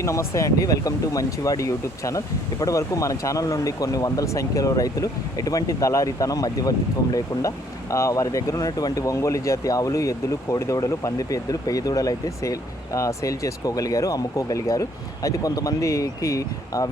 నమస్తే అండి, welcome to మంచివాడి YouTube channel. ఇప్పటివరకు మన ఛానల్ నుండి కొన్ని వందల సంఖ్యలో రైతులు ఎటువంటి దళారీతనం మధ్యవర్తిత్వం లేకుండా వారి దగ్గర ఉన్నటువంటి ఒంగోలు జాతి ఆవులు, ఎద్దులు, కోడిదూడలు, పందిపి ఎద్దులు, పెయ్యి దూడలు అయితే సేల్ చేసుకోగలిగారు, అమ్ముకోగలిగారు. అయితే కొంతమందికి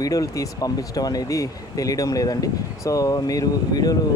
వీడియోలు తీసి పంపించడం అనేది తెలియడం లేదండి. సో మీరు వీడియోలు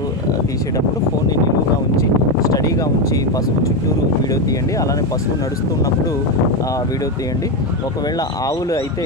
తీసేటప్పుడు ఫోన్ని నిలువుగా ఉంచి స్టడీగా ఉంచి పసుపు చుట్టూరు వీడియో తీయండి. అలానే పసుపు నడుస్తున్నప్పుడు వీడియో తీయండి. ఒకవేళ ఆవులు అయితే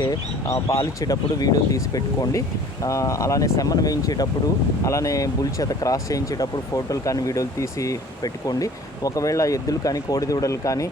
పాలిచ్చేటప్పుడు వీడియో తీసి పెట్టుకోండి. అలానే సెమ్మను వేయించేటప్పుడు, అలానే బుల్ చేత క్రాస్ చేయించేటప్పుడు ఫోటోలు కానీ వీడియోలు తీసి పెట్టుకోండి. ఒకవేళ ఎద్దులు కానీ కోడిదూడలు కానీ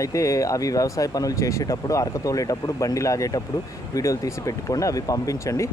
అయితే అవి వ్యవసాయ పనులు చేసేటప్పుడు, అరకతోలేటప్పుడు, బండి లాగేటప్పుడు వీడియోలు తీసి పెట్టుకోండి. అవి పంపించండి.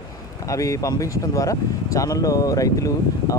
అవి పంపించడం ద్వారా ఛానల్లో రైతులు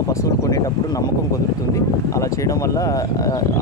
పశువులు కొనేటప్పుడు నమ్మకం కుదురుతుంది. అలా చేయడం వల్ల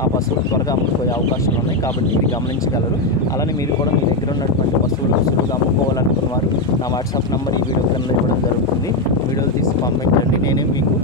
ఆ పశువులు త్వరగా అమ్ముకుపోయే అవకాశాలు ఉన్నాయి. కాబట్టి ఇది గమనించగలరు. అలానే మీరు కూడా మీ దగ్గర ఉన్నటువంటి పశువులు సులువుగా అమ్ముకోవాలనుకున్న వారు నా వాట్సాప్ నెంబర్ ఈ వీడియో కింద ఇవ్వడం జరుగుతుంది. వీడియోలు తీసి పంపించండి. నేనే మీకు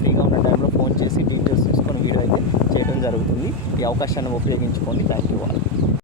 ఫ్రీగా ఉన్న టైంలో ఫోన్ చేసి డీటెయిల్స్ తీసుకొని వీడియో అయితే చేయడం జరుగుతుంది. ఈ అవకాశాన్ని ఉపయోగించుకోండి. Thank you.